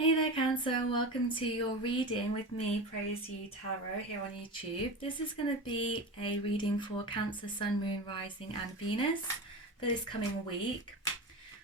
Hey there, Cancer, and welcome to your reading with me, Praise You Tarot, here on YouTube. This is going to be a reading for Cancer, Sun, Moon, Rising, and Venus for this coming week.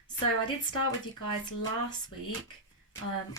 So I did start with you guys last week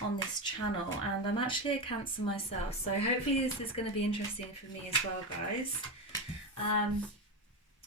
on this channel, and I'm actually a Cancer myself, so hopefully this is going to be interesting for me as well, guys.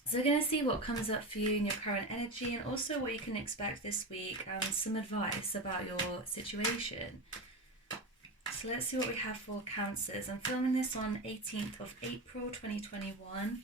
So we're going to see what comes up for you in your current energy and also what you can expect this week and some advice about your situation. So let's see what we have for Cancers. I'm filming this on 18th of April 2021.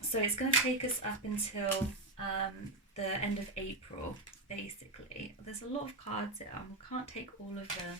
So it's going to take us up until the end of April, basically. There's a lot of cards here. I can't take all of them.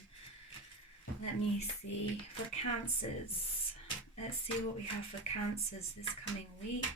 Let me see. For Cancers, let's see what we have for Cancers this coming week.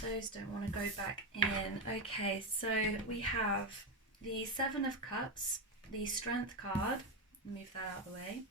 Those don't want to go back in. Okay, so we have the Seven of Cups, the Strength card, move that out of the way,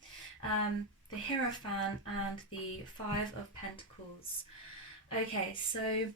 the Hierophant, and the Five of Pentacles. Okay, so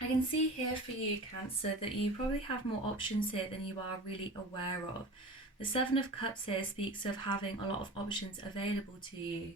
I can see here for you, Cancer, that you probably have more options here than you are really aware of. The Seven of Cups here speaks of having a lot of options available to you.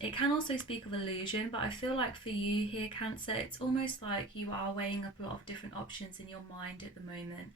It can also speak of illusion, but I feel like for you here, Cancer, it's almost like you are weighing up a lot of different options in your mind at the moment.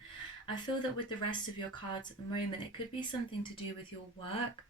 I feel that with the rest of your cards at the moment, it could be something to do with your work,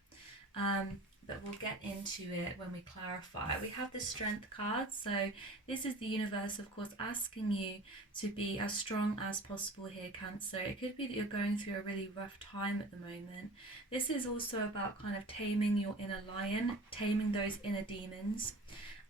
but we'll get into it when we clarify. We have the Strength card, so this is the universe, of course, asking you to be as strong as possible here, Cancer. It could be that you're going through a really rough time at the moment. This is also about kind of taming your inner lion, taming those inner demons.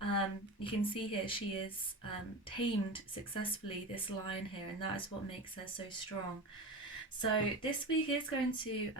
You can see here she is tamed successfully, this lion here, and that is what makes her so strong. So this week is going to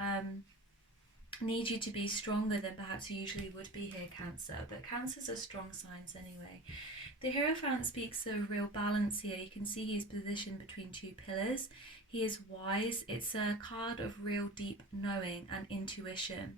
need you to be stronger than perhaps you usually would be here, Cancer, but Cancers are strong signs anyway. The Hierophant speaks of real balance here. You can see he's positioned between two pillars. He is wise. It's a card of real deep knowing and intuition.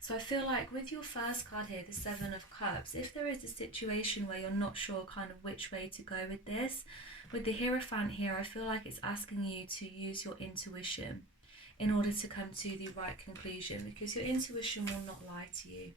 So I feel like with your first card here, the Seven of Cups, if there is a situation where you're not sure kind of which way to go with this, with the Hierophant here, I feel like it's asking you to use your intuition in order to come to the right conclusion, because your intuition will not lie to you.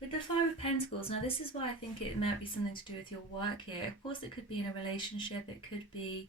With the Five of Pentacles, now this is why I think it might be something to do with your work here. Of course, it could be in a relationship, it could be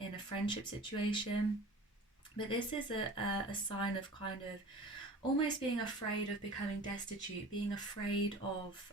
in a friendship situation, but this is a sign of kind of almost being afraid of becoming destitute, being afraid of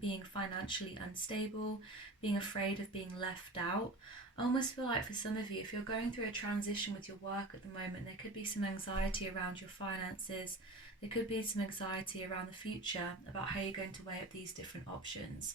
being financially unstable, being afraid of being left out. I almost feel like for some of you, if you're going through a transition with your work at the moment, there could be some anxiety around your finances. There could be some anxiety around the future about how you're going to weigh up these different options.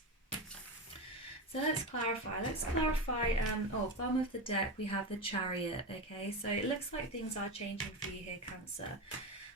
So let's clarify. Bottom of the deck, we have the Chariot, okay? So it looks like things are changing for you here, Cancer.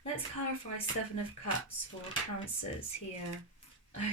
Let's clarify Seven of Cups for Cancers here.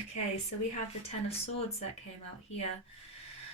Okay, so we have the Ten of Swords that came out here.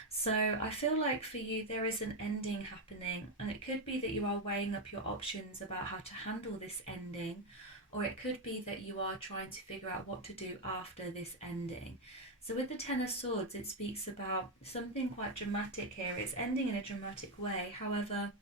So I feel like for you there is an ending happening, and it could be that you are weighing up your options about how to handle this ending, or it could be that you are trying to figure out what to do after this ending. So with the Ten of Swords, it speaks about something quite dramatic here. It's ending in a dramatic way. However,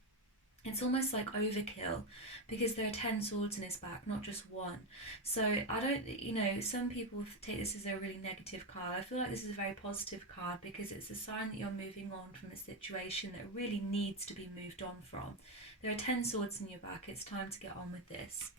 it's almost like overkill, because there are 10 swords in his back, not just one. So I don't, some people take this as a really negative card. I feel like this is a very positive card, because it's a sign that you're moving on from a situation that really needs to be moved on from. There are 10 swords in your back. It's time to get on with this.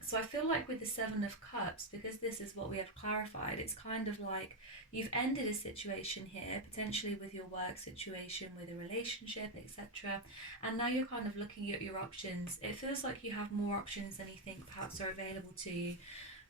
So I feel like with the Seven of Cups, because this is what we have clarified, it's kind of like you've ended a situation here, potentially with your work situation, with a relationship, etc. And now you're kind of looking at your options. It feels like you have more options than you think perhaps are available to you.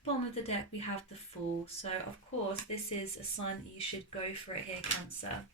Bottom of the deck, we have the Fool. So of course, this is a sign that you should go for it here, Cancer.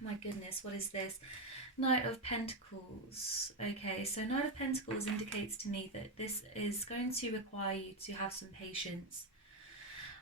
My goodness, what is this? Knight of Pentacles. Okay, so Knight of Pentacles indicates to me that this is going to require you to have some patience.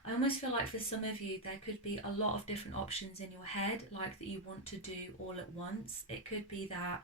I almost feel like for some of you there could be a lot of different options in your head, like that you want to do all at once. It could be that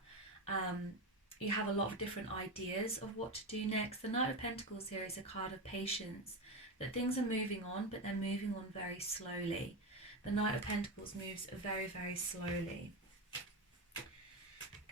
you have a lot of different ideas of what to do next. The Knight of Pentacles here is a card of patience. that things are moving on, but they're moving on very slowly. The Knight of Pentacles moves very, very slowly.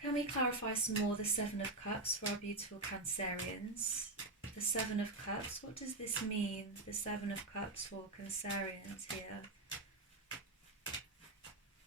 Can we clarify some more the Seven of Cups for our beautiful Cancerians? The Seven of Cups, what does this mean? The Seven of Cups for Cancerians here.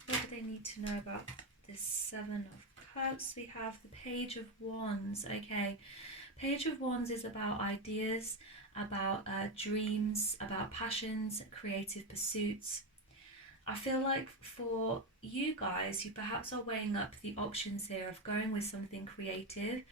What do they need to know about this Seven of Cups? We have the Page of Wands. Okay, Page of Wands is about ideas, about dreams, about passions, creative pursuits. I feel like for you guys, you perhaps are weighing up the options here of going with something creative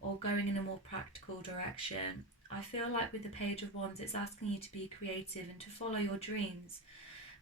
or going in a more practical direction. I feel like with the Page of Wands, it's asking you to be creative and to follow your dreams.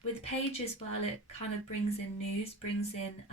With Page as well, it kind of brings in news, brings in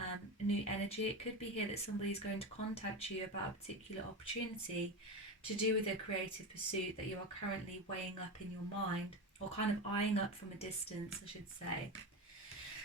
new energy. It could be here that somebody's going to contact you about a particular opportunity to do with a creative pursuit that you are currently weighing up in your mind, or kind of eyeing up from a distance, I should say.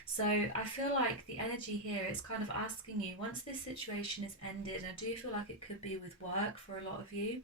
So I feel like the energy here is kind of asking you, once this situation is ended, I do feel like it could be with work for a lot of you,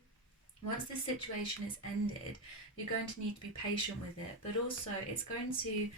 once this situation is ended, you're going to need to be patient with it, but also it's going to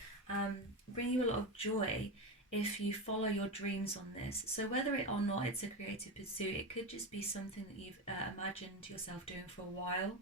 bring you a lot of joy if you follow your dreams on this. So whether it or not it's a creative pursuit, it could just be something that you've imagined yourself doing for a while,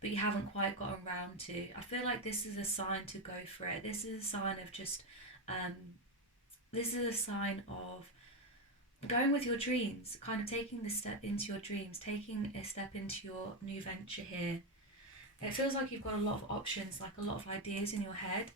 but you haven't quite gotten around to. I feel like this is a sign to go for it. This is a sign of just, this is a sign of going with your dreams, kind of taking the step into your dreams, taking a step into your new venture here. It feels like you've got a lot of options, like a lot of ideas in your head.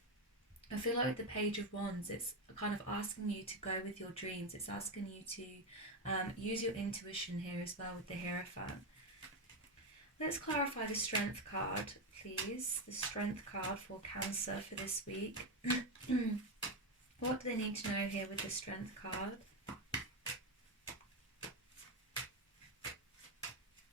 I feel like with the Page of Wands, it's kind of asking you to go with your dreams. It's asking you to use your intuition here as well with the Hierophant. Let's clarify the Strength card, please. The Strength card for Cancer for this week. What do they need to know here with the Strength card?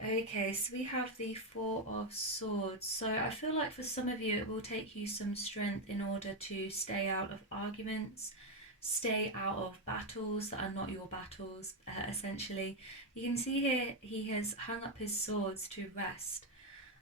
Okay, so we have the Four of Swords. So I feel like for some of you it will take you some strength in order to stay out of arguments, stay out of battles that are not your battles, essentially. You can see here he has hung up his swords to rest.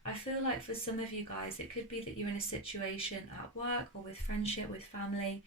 I feel like for some of you guys it could be that you're in a situation at work or with friendship, with family,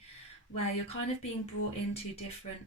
where you're kind of being brought into different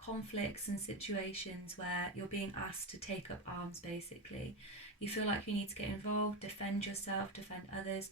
conflicts and situations where you're being asked to take up arms, basically. You feel like you need to get involved, defend yourself, defend others.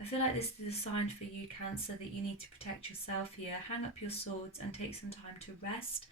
I feel like this is a sign for you, Cancer, that you need to protect yourself here. Hang up your swords and take some time to rest.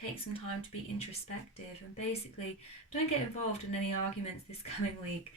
Take some time to be introspective and basically don't get involved in any arguments this coming week.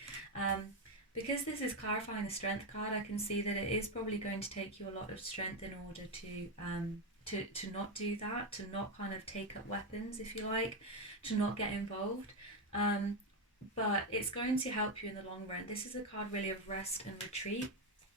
Because this is clarifying the Strength card, I can see that it is probably going to take you a lot of strength in order to not do that, to not kind of take up weapons, if you like, to not get involved. But it's going to help you in the long run. This is a card really of rest and retreat.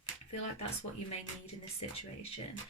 I feel like that's what you may need in this situation.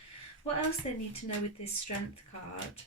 What else they need to know with this Strength card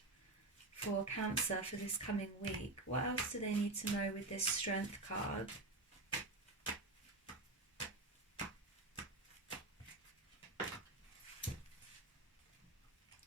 for Cancer for this coming week? What else do they need to know with this Strength card?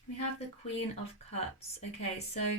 We have the Queen of Cups. Okay, so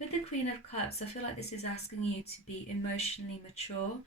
with the Queen of Cups, I feel like this is asking you to be emotionally mature.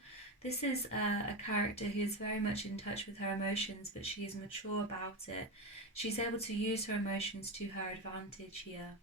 This is a character who is very much in touch with her emotions, but she is mature about it. She's able to use her emotions to her advantage here.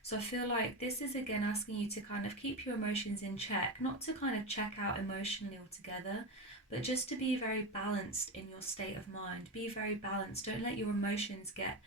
So I feel like this is again asking you to kind of keep your emotions in check, not to kind of check out emotionally altogether, but just to be very balanced in your state of mind. Be very balanced. Don't let your emotions get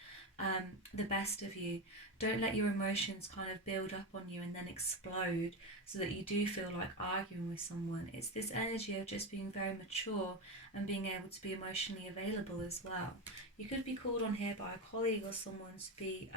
the best of you. Don't let your emotions kind of build up on you and then explode so that you do feel like arguing with someone. It's this energy of just being very mature and being able to be emotionally available as well. You could be called on here by a colleague or someone to be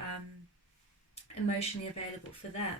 emotionally available for them.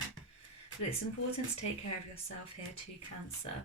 But it's important to take care of yourself here too, Cancer.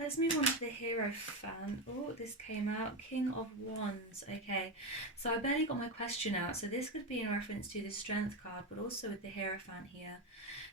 Let's move on to the Hierophant. Oh, this came out. King of Wands. Okay, so I barely got my question out. So this could be in reference to the Strength card, but also with the Hierophant here.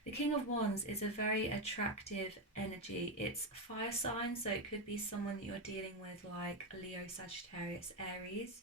The King of Wands is a very attractive energy. It's fire sign, so it could be someone that you're dealing with like a Leo, Sagittarius, Aries.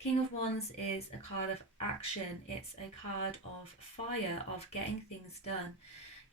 King of Wands is a card of action. It's a card of fire, of getting things done.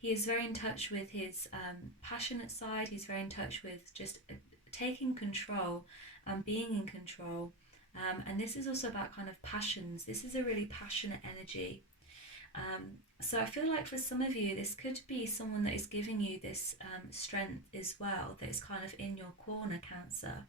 he is very in touch with his passionate side. He's very in touch with just taking control and being in control. And this is also about kind of passions. This is a really passionate energy. So I feel like for some of you, this could be someone that is giving you this strength as well, that is kind of in your corner, Cancer.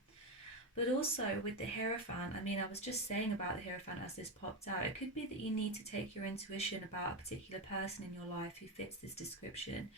But also with the Hierophant, I mean, I was just saying about the Hierophant as this popped out, it could be that you need to take your intuition about a particular person in your life who fits this description.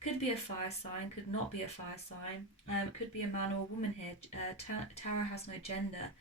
Could be a fire sign, could not be a fire sign, could be a man or a woman here. Tarot has no gender.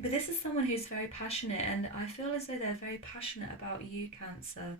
But this is someone who's very passionate, and I feel as though they're very passionate about you, Cancer.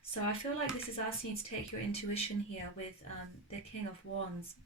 So I feel like this is asking you to take your intuition here with the King of Wands.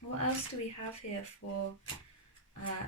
What else do we have here for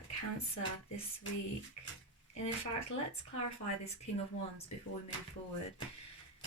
Cancer this week? And in fact, let's clarify this King of Wands before we move forward.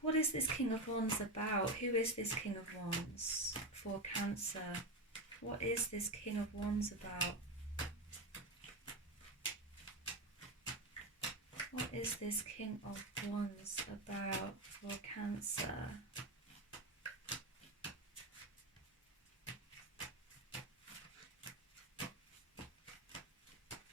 What is this King of Wands about? Who is this King of Wands for Cancer? What is this King of Wands about? What is this King of Wands about for Cancer?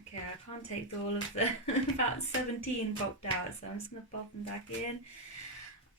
Okay, I can't take all of the about 17 popped out, so I'm just going to pop them back in.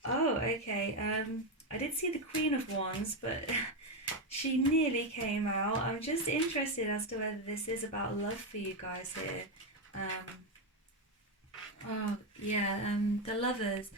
Oh, okay. I did see the Queen of Wands, but she nearly came out. I'm just interested as to whether this is about love for you guys here. Oh, yeah, the Lovers.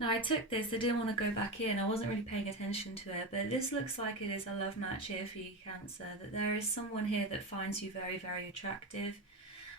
Now, I took this, I didn't want to go back in. I wasn't really paying attention to it, but this looks like it is a love match here for you, Cancer. That there is someone here that finds you very, very attractive.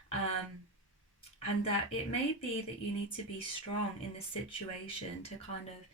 And that it may be that you need to be strong in this situation to kind of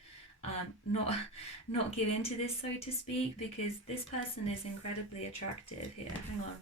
not give into this, so to speak, because this person is incredibly attractive here. Hang on,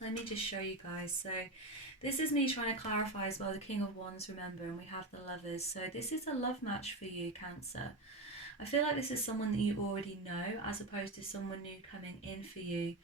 let me just show you guys. So this is me trying to clarify as well the King of Wands, remember, and we have the Lovers. So this is a love match for you, Cancer. I feel like this is someone that you already know as opposed to someone new coming in for you.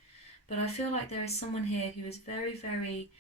But I feel like there is someone here who is very, very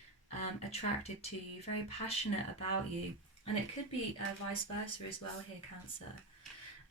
attracted to you, very passionate about you. And it could be vice versa as well here, Cancer.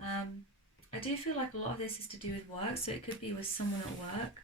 I do feel like a lot of this is to do with work, so it could be with someone at work.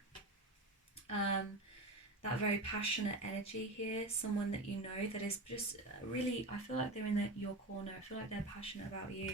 That very passionate energy here, someone that you know that is just really, I feel like they're in your corner. I feel like they're passionate about you.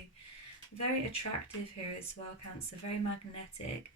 Very attractive here as well, Cancer, very magnetic.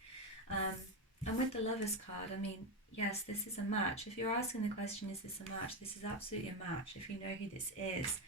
And with the Lovers card, I mean, yes, this is a match. If you're asking the question, is this a match? This is absolutely a match if you know who this is.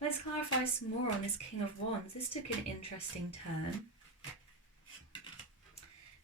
Let's clarify some more on this King of Wands. This took an interesting turn.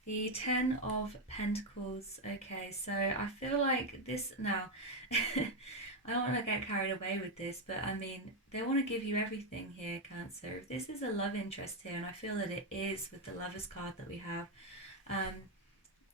The Ten of Pentacles. Okay, so I feel like this now, I don't want to get carried away with this, but I mean, they want to give you everything here, Cancer. If this is a love interest here, and I feel that it is with the Lovers card that we have,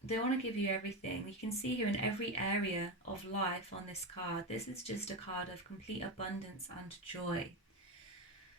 they want to give you everything. You can see here in every area of life on this card, this is just a card of complete abundance and joy.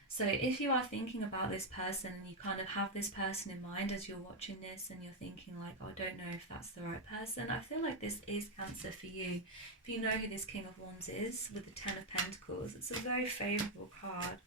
So if you are thinking about this person and you kind of have this person in mind as you're watching this and you're thinking like, oh, I don't know if that's the right person, I feel like this is Cancer for you. If you know who this King of Wands is with the Ten of Pentacles, it's a very favourable card.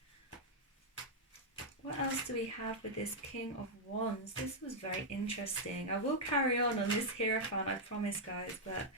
What else do we have with this King of Wands? This was very interesting. I will carry on this Hierophant, I promise, guys, but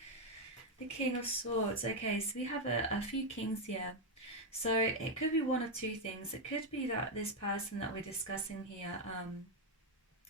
the King of Swords. Okay, so we have a few kings here. So it could be one of two things. It could be that this person that we're discussing here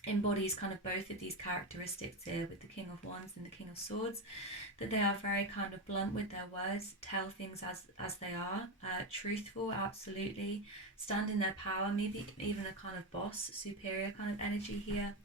embodies kind of both of these characteristics here with the King of Wands and the King of Swords, that they are very kind of blunt with their words, tell things as they are, truthful, absolutely, stand in their power, maybe even a kind of boss, superior kind of energy here.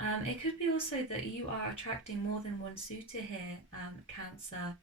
It could be also that you are attracting more than one suitor here, Cancer.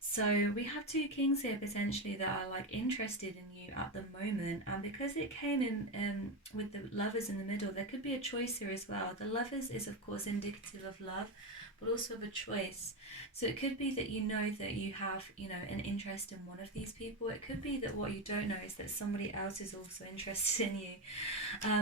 So we have two kings here potentially that are like interested in you at the moment, and because it came in with the Lovers in the middle, there could be a choice here as well. The Lovers is of course indicative of love, but also of a choice. So it could be that you know that you have, you know, an interest in one of these people. It could be that what you don't know is that somebody else is also interested in you.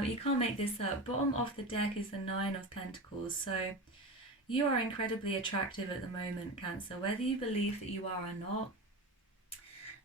You can't make this up. Bottom of the deck is the Nine of Pentacles. So you are incredibly attractive at the moment, Cancer, whether you believe that you are or not.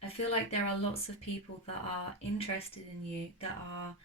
I feel like there are lots of people that are interested in you, that are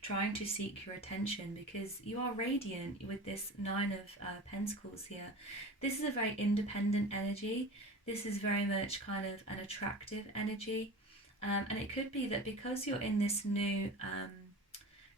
trying to seek your attention, because you are radiant with this Nine of Pentacles here. This is a very independent energy. This is very much kind of an attractive energy. And it could be that because you're in this new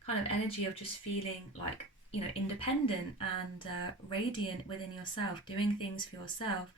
kind of energy of just feeling like, you know, independent and radiant within yourself, doing things for yourself,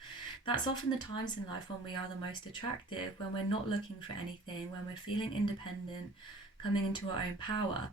that's often the times in life when we are the most attractive, when we're not looking for anything, when we're feeling independent, coming into our own power.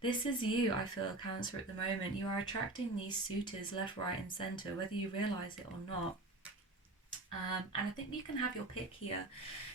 This is you, I feel, Cancer, at the moment. You are attracting these suitors left, right and centre, whether you realise it or not. And I think you can have your pick here.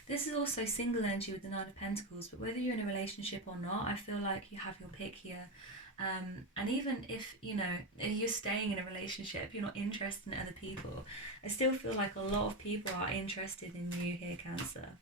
This is also single energy with the Nine of Pentacles, but whether you're in a relationship or not, I feel like you have your pick here. And even if, you know, you're staying in a relationship, you're not interested in other people, I still feel like a lot of people are interested in you here, Cancer.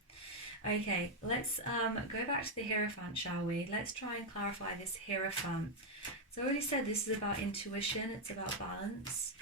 Okay, let's go back to the Hierophant, shall we? Let's try and clarify this Hierophant. So I already said this is about intuition, it's about balance,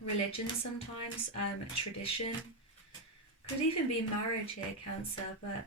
religion sometimes, tradition. Could even be marriage here, Cancer, but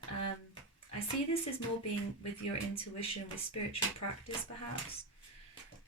I see this as more being with your intuition, with spiritual practice perhaps.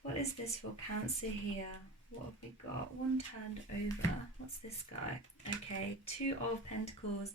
What is this for Cancer here? What have we got? One turned over. What's this guy? Okay, Two of Pentacles.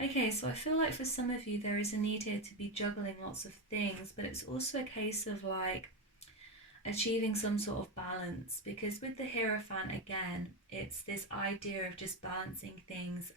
Okay, so I feel like for some of you there is a need here to be juggling lots of things, but it's also a case of like achieving some sort of balance, because with the Hierophant, again, it's this idea of just balancing things,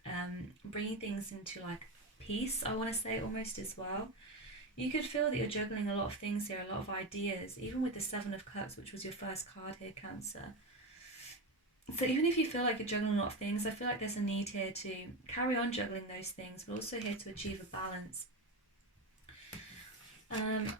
bringing things into like peace, I want to say, almost as well. You could feel that you're juggling a lot of things here, a lot of ideas, even with the Seven of Cups, which was your first card here, Cancer. So even if you feel like you're juggling a lot of things, I feel like there's a need here to carry on juggling those things, but also here to achieve a balance.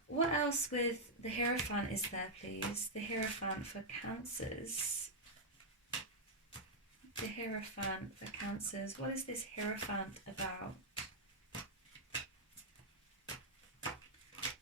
What else with the Hierophant is there, please? The Hierophant for Cancers. The Hierophant for Cancers. What is this Hierophant about?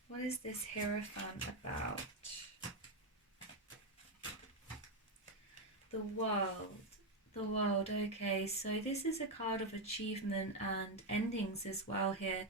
What is this Hierophant about? The World. The World, okay. So this is a card of achievement and endings as well here.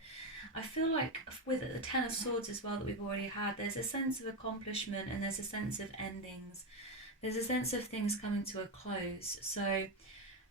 I feel like with the Ten of Swords as well that we've already had, there's a sense of accomplishment and there's a sense of endings. There's a sense of things coming to a close. So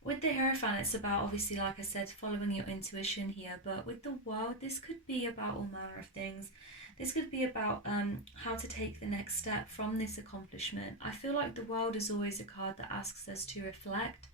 with the Hierophant, it's about, obviously, like I said, following your intuition here. But with the World, this could be about all manner of things. This could be about how to take the next step from this accomplishment. I feel like the World is always a card that asks us to reflect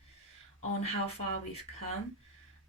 on how far we've come,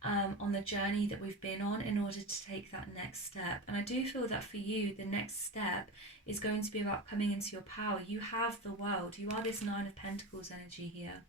on the journey that we've been on in order to take that next step. And I do feel that for you, the next step is going to be about coming into your power. You have the World. You are this Nine of Pentacles energy here.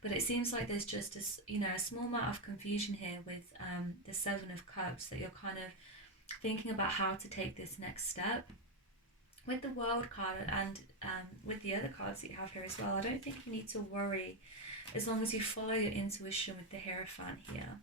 But it seems like there's just a small amount of confusion here with the Seven of Cups, that you're kind of thinking about how to take this next step. With the World card and with the other cards that you have here as well, I don't think you need to worry as long as you follow your intuition with the Hierophant here.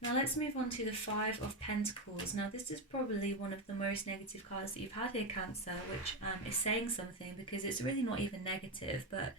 Now let's move on to the Five of Pentacles. Now this is probably one of the most negative cards that you've had here, Cancer, which is saying something, because it's really not even negative, but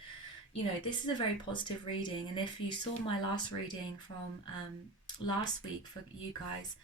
you know, this is a very positive reading. And if you saw my last reading from last week for you guys,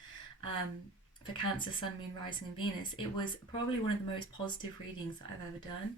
for Cancer, Sun, Moon, Rising and Venus, it was probably one of the most positive readings that I've ever done.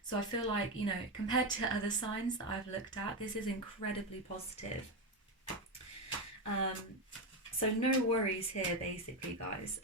So I feel like, you know, compared to other signs that I've looked at, this is incredibly positive. So no worries here, basically, guys.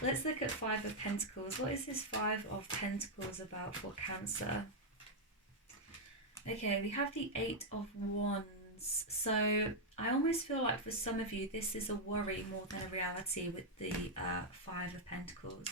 Let's look at Five of Pentacles. What is this Five of Pentacles about for Cancer? Okay, we have the Eight of Wands. So I almost feel like for some of you, this is a worry more than a reality with the Five of Pentacles.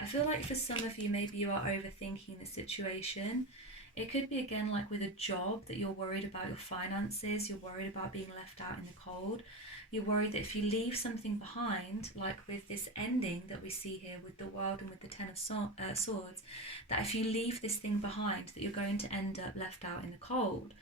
I feel like for some of you, maybe you are overthinking the situation. It could be, again, like with a job, that you're worried about your finances, you're worried about being left out in the cold. You're worried that if you leave something behind, like with this ending that we see here with the World and with the Ten of Swords, that if you leave this thing behind, that you're going to end up left out in the cold.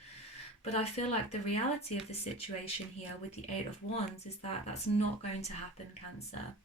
But I feel like the reality of the situation here with the Eight of Wands is that that's not going to happen, Cancer.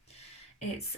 It's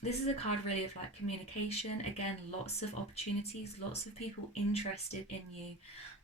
this is a card really of like communication. Again, lots of opportunities, lots of people interested in you,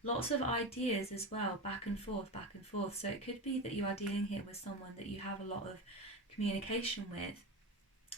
lots of ideas as well, back and forth, back and forth. So it could be that you are dealing here with someone that you have a lot of communication with.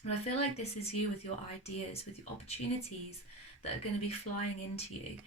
But I feel like this is you with your ideas, with your opportunities that are going to be flying into you.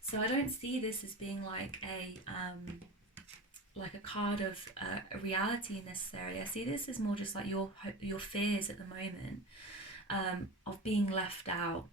So I don't see this as being like a card of a reality necessarily. I see this as more just like your fears at the moment, of being left out.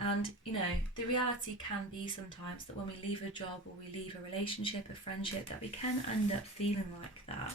And you know, the reality can be sometimes that when we leave a job or we leave a relationship, a friendship, that we can end up feeling like that.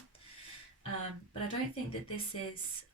But I don't think that this is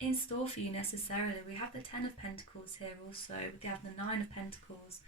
in store for you necessarily. We have the 10 of Pentacles here also. We have the 9 of Pentacles.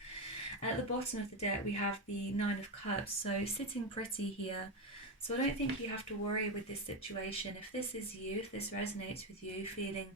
And at the bottom of the deck we have the 9 of Cups, so sitting pretty here. So I don't think you have to worry with this situation. If this is you, if this resonates with you, feeling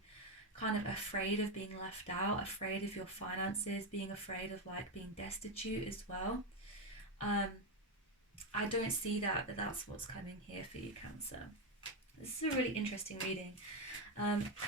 kind of afraid of being left out, afraid of your finances, being afraid of like being destitute as well, I don't see that, but that's what's coming here for you, Cancer. This is a really interesting reading.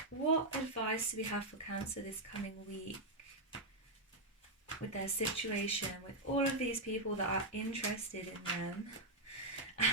What advice do we have for Cancer this coming week with their situation, with all of these people that are interested in them,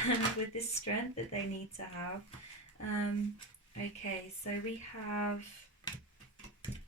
and with this strength that they need to have? Okay, so we have...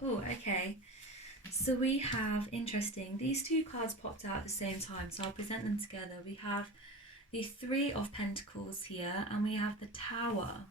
Oh, okay. So we have, interesting, these two cards popped out at the same time, so I'll present them together. We have the 3 of Pentacles here, and we have the Tower.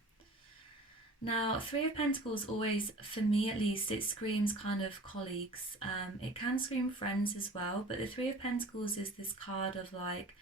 Now, 3 of Pentacles always, for me at least, it screams kind of colleagues. It can scream friends as well, but the 3 of Pentacles is this card of like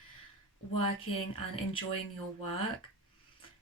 working and enjoying your work.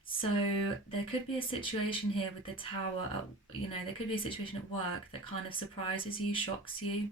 So there could be a situation here with the Tower, there could be a situation at work that kind of surprises you, shocks you.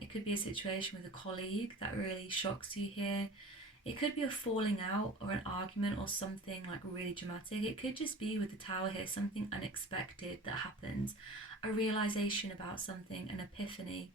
It could be a situation with a colleague that really shocks you here. It could be a falling out or an argument or something like really dramatic. It could just be with the Tower here, something unexpected that happens, a realization about something, an epiphany.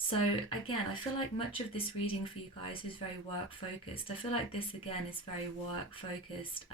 So again, I feel like much of this reading for you guys is very work focused. I feel like this again is very work focused.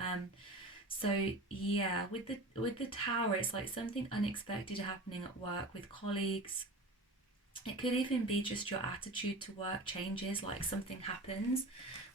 So yeah, with the Tower, it's like something unexpected happening at work with colleagues. It could even be just your attitude to work changes, like something happens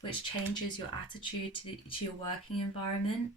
which changes your attitude to your working environment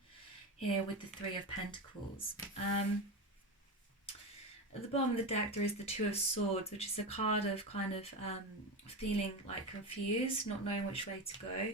here with the 3 of Pentacles. At the bottom of the deck there is the 2 of Swords, which is a card of kind of feeling like confused, not knowing which way to go.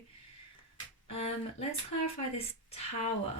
Let's clarify this Tower.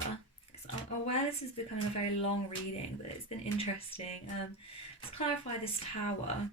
I'm aware this is becoming a very long reading, but it's been interesting. Let's clarify this Tower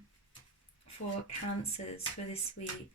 for Cancers for this week.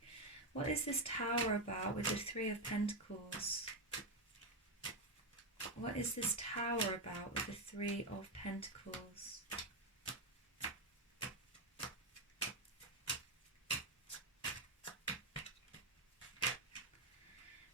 What is this Tower about with the 3 of Pentacles? What is this Tower about with the 3 of Pentacles?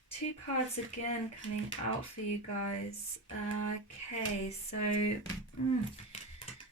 Two cards again coming out for you guys. Okay, so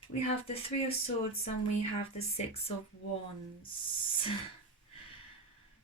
we have the 3 of Swords and we have the 6 of Wands.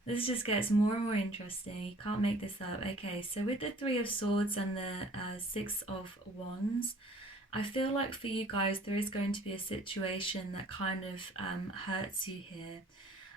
This just gets more and more interesting. You can't make this up. Okay, so with the 3 of Swords and the 6 of Wands, I feel like for you guys there is going to be a situation that kind of hurts you here.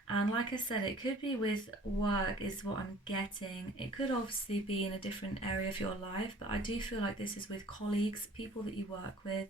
And like I said, it could be with work is what I'm getting. It could obviously be in a different area of your life, but I do feel like this is with colleagues, people that you work with,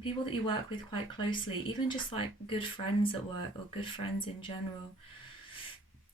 people that you work with quite closely, even just like good friends at work or good friends in general.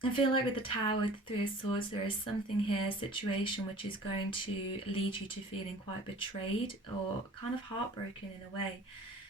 I feel like with the Tower, with the 3 of Swords, there is something here, a situation which is going to lead you to feeling quite betrayed or kind of heartbroken in a way.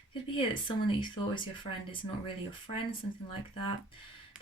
It could be here that someone that you thought was your friend is not really your friend, something like that.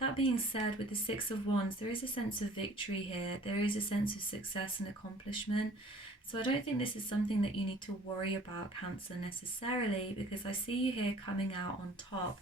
That being said, with the 6 of Wands, there is a sense of victory here. There is a sense of success and accomplishment. So I don't think this is something that you need to worry about, Cancer, necessarily, because I see you here coming out on top.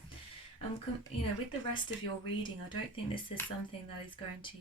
With the rest of your reading, I don't think this is something that is going to,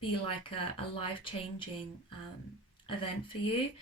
be like a life-changing event for you.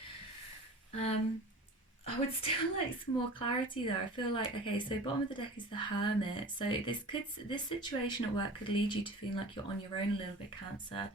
I would still like some more clarity there. I feel like, okay, so bottom of the deck is the Hermit. So this situation at work could lead you to feeling like you're on your own a little bit, Cancer.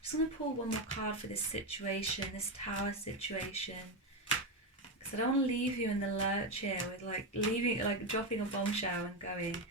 Just want to pull one more card for this situation, this Tower situation. Because I don't want to leave you in the lurch here with dropping a bombshell and going.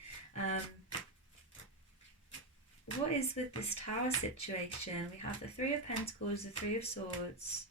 what is with this Tower situation? We have the Three of Pentacles, the Three of Swords,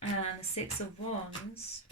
and the Six of Wands.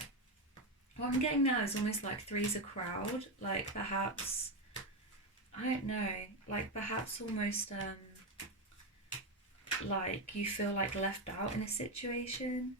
What I'm getting now is almost like three's a crowd. Like perhaps, I don't know, like perhaps almost like you feel like left out in a situation.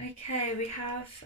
Okay, we have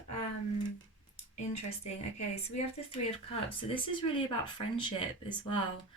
interesting. Okay, so we have the Three of Cups. So this is really about friendship as well.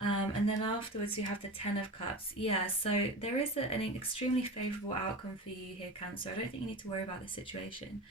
And then afterwards we have the Ten of Cups. Yeah, so there is an extremely favourable outcome for you here, Cancer. I don't think you need to worry about this situation.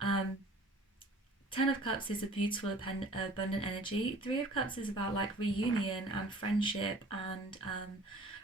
Ten of Cups is a beautiful, abundant energy. Three of Cups is about like reunion and friendship and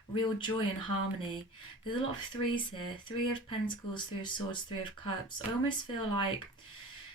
real joy and harmony. There's a lot of threes here. Three of Pentacles, Three of Swords, Three of Cups. I almost feel like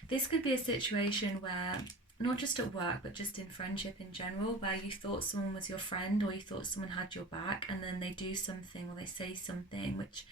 this could be a situation where, not just at work, but just in friendship in general, where you thought someone was your friend or you thought someone had your back, and then they do something or they say something which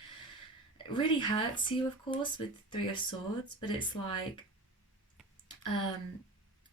really hurts you, of course, with Three of Swords, but it's like,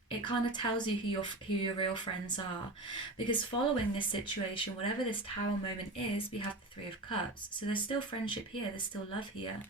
it kind of tells you who your real friends are, because following this situation, whatever this Tower moment is, we have the Three of Cups. So there's still friendship here, there's still love here.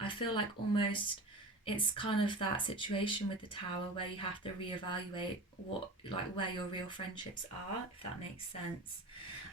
I feel like almost it's kind of that situation with the Tower where you have to reevaluate where your real friendships are, if that makes sense.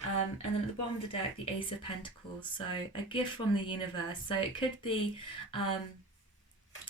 And then at the bottom of the deck, the Ace of Pentacles, so a gift from the universe. So it could be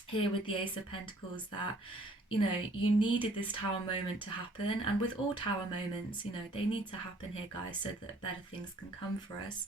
here with the Ace of Pentacles that, you know, you needed this Tower moment to happen, and with all Tower moments, you know, they need to happen here, guys, so that better things can come for us.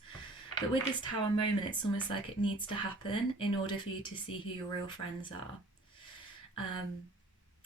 But with this Tower moment, it's almost like it needs to happen in order for you to see who your real friends are.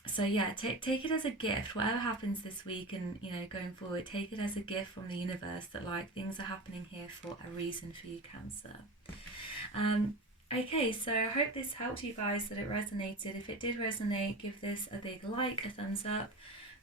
So yeah, take it as a gift. Whatever happens this week and, you know, going forward, take it as a gift from the universe that like things are happening here for a reason for you, Cancer. Okay, so I hope this helped you guys, that it resonated. If it did resonate, give this a big like, a thumbs up,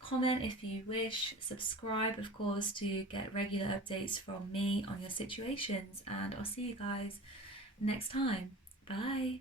comment if you wish, subscribe, of course, to get regular updates from me on your situations, and I'll see you guys next time. Bye.